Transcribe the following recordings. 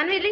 ನಾನು ಇಲ್ಲಿ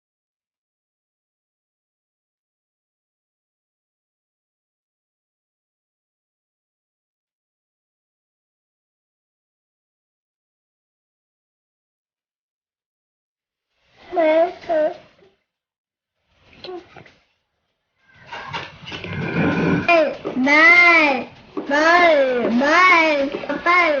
bye bye bye apple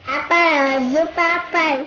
apple look apple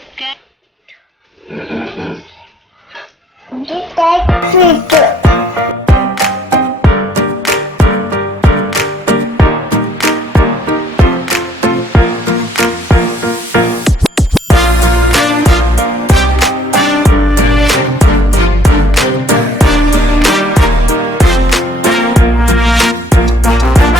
get that sweet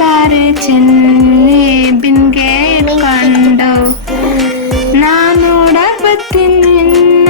ಬಾರೆ ಚೆನ್ನಿ ಬಿನ್ಗೆ ಇಟ್ಕೊಂಡು ನಾನೋಡಕ್ ಬರ್ತೀನಿ ನಿನ್ನ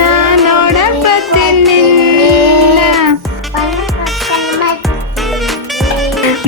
ನಾನೋಡಕ್ ಬರ್ತೀನಿ ನಿನ್ನ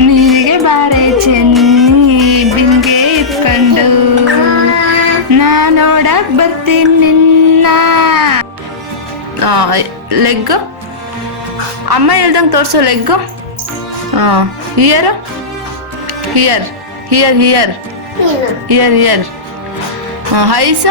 ನೀರಿಗೆ ಬಾರೆ ಚೆನ್ನಿ ಬಿನ್ಗೆ ಇಟ್ಕೊಂಡು ನಾನೋಡಕ್ ಬರ್ತೀನಿ ನಿನ್ನ ಲೆಗ್ ಅಮ್ಮ ಹೇಳ್ದಂಗೆ ತೋರ್ಸು leg here here here here here here ice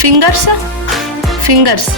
fingers fingers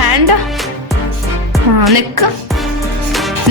hand neck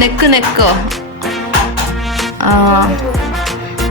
neck neck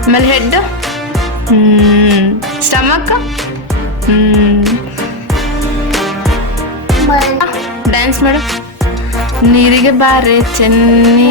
ಆಮೇಲೆ ಹೆಡ್ ಸ್ಟಮಕ್ ಡ್ಯಾನ್ಸ್ ಮಾಡು ನೀರಿಗೆ ಬಾರೆ ಚೆನ್ನಿ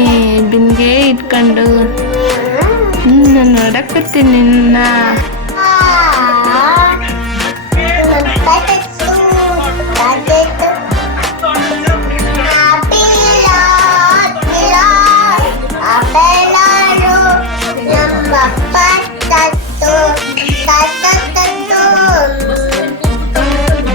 ಬಿನ್ಗೆ ಇಟ್ಕೊಂಡು ನೋಡಕ್ ಬರ್ತೀನಿ ನಿನ್ನ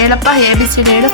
ಹೇಳಪ್ಪ ABCD ಹೇಳು.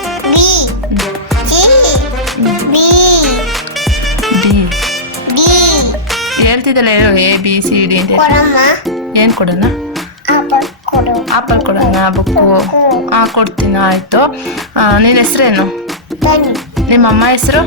ಹೇಳ್ತಿದ್ದಲ್ಲ ಹೇಳು ABCD ಅಂತ. ಏನ್ ಕೊಡೋಣ? ಆಪಲ್ ಕೊಡೋಣ ಬುಕ್ಕು? ಕೊಡ್ತೀನಿ ಆಯ್ತು. ನಿನ್ನ ಹೆಸರೇನು? ನಿಮ್ಮ ಅಮ್ಮ ಹೆಸರು?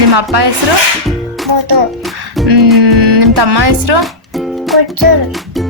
ನಿಮ್ಮ ಅಪ್ಪ ಹೆಸರು? ನಿಮ್ಮ ತಮ್ಮ ಹೆಸರು?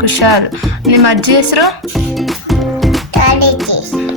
ಕುಶಾಲ್. ನಿಮ್ಮ ಅಜ್ಜಿ ಹೆಸರು?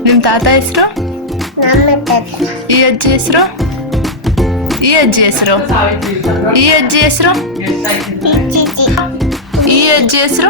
ನಿಮ್ಮ ತಾತ ಹೆಸರು? ಈ ಅಜ್ಜಿ ಹೆಸರು ಈ ಅಜ್ಜಿ ಹೆಸರು ಈ ಅಜ್ಜಿ ಹೆಸರು ಈ ಅಜ್ಜಿ ಹೆಸರು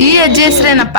ಈ ಅಜ್ಜಿ ಹೆಸರೇನಪ್ಪ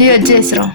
ಈ ಅಜ್ಜಿ ಹೆಸರು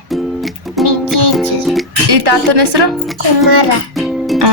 ಈ ತಾತನ ಹೆಸರು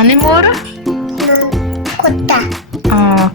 ನಿಮ್ಮೂರು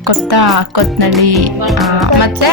ಕೊತ್ತ ಕೊತ್ನಳ್ಳಿ ಮತ್ತೆ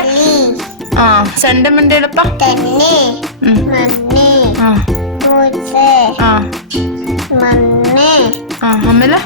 ಸಂಡೆ ಮಂಡೆ ಹೇಳಪ್ಪ ಆಮೇಲೆ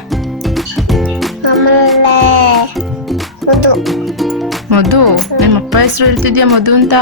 ಮಧು ನಿಮ್ಮಪ್ಪ ಹೆಸರು ಹೇಳ್ತಿದ್ಯಾ ಮಧು ಅಂತ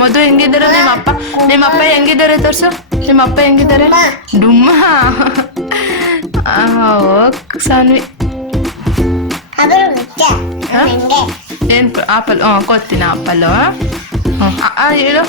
ಮಧು ಹೆಂಗಿದಾರೆ ನಿಮ್ಮಪ್ಪ ಹೆಂಗಿದ್ದಾರೆ ತೋರ್ಸು ನಿಮ್ಮಪ್ಪ ಹೆಂಗಿದ್ದಾರೆ ಡುಮ್ಮ ಸಾನ್ವಿ ಏನ್ ಆಪಲ್ ಕೊಡ್ತೀನಿ ಆಪಲ್ ಹೇಳು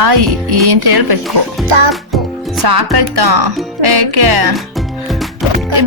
ಆಯ್ ಅಂತ ಹೇಳ್ಬೇಕು ಸಾಕಾಯ್ತಾ ಏಕೆ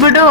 ಬಿಡು